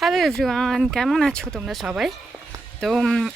Hello everyone, কেমন আছো তোমরা সবাই? তো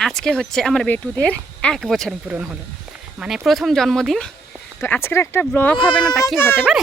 আজকে হচ্ছে আমার বেটুদের 1 বছর পূরণ হলো, মানে প্রথম জন্মদিন। তো আজকের একটা ব্লগ হবে না তা কি হতে পারে?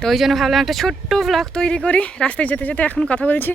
তো ওই জন্য ভাবলাম একটা ছোট্ট ব্লগ তৈরি করি। রাস্তায় যেতে যেতে এখন কথা বলছি,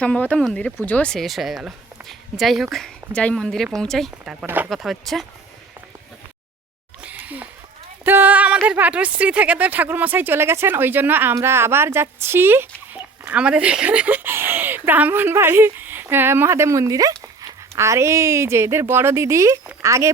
সম্ভবত মন্দিরে পুজোও শেষ হয়ে গেল। যাই হোক, যাই মন্দিরে পৌঁছাই, তারপর আবার কথা হচ্ছে। তো আমাদের পাটশ্রী থেকে তো ঠাকুরমশাই চলে গেছেন, ওই জন্য আমরা আবার যাচ্ছি আমাদের এখানে ব্রাহ্মণবাড়ি মহাদেব মন্দিরে। আর এই যে এদের বড় দিদি আগে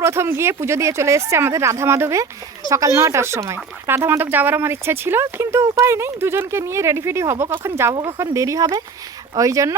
প্রথম গিয়ে পুজো দিয়ে চলে এসছে আমাদের রাধা মাধবে সকাল 9টার সময়। রাধা মাধব যাওয়ার আমার ইচ্ছা ছিল, কিন্তু উপায় নেই, দুজনকে নিয়ে রেডি ফেডি হবো, কখন যাব কখন দেরি হবে, ওই জন্য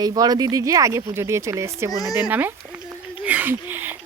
এই বড় দিদি গিয়ে আগে পুজো দিয়ে চলে এসছে বোনেদের নামে।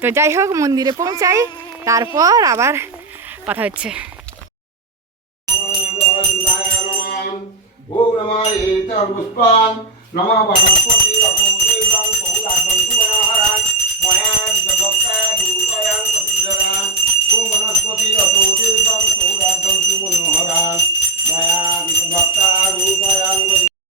তো যাই হোক, মন্দিরে পৌঁছাই, তারপর আবার কথা হচ্ছে।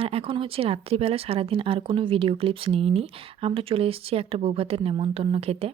আর এখন হচ্ছে রাত্রিবেলা, সারাদিন আর কোনো ভিডিও ক্লিপস নিইনি। আমরা চলে এসেছি একটা বৌভাতের নেমন্তন্ন খেতে,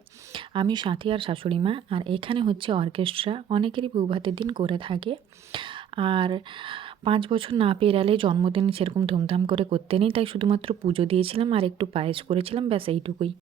আমি সাথী আর শাশুড়ি মা। আর এখানে হচ্ছে অর্কেস্ট্রা, অনেকেরই বৌভাতের দিন করে থাকে। আর 5 বছর না পেরালে জন্মদিন সেরকম ধুমধাম করে করতে নেই, তাই শুধুমাত্র পুজো দিয়েছিলাম আর একটু পায়েস করেছিলাম, ব্যাস এইটুকুই।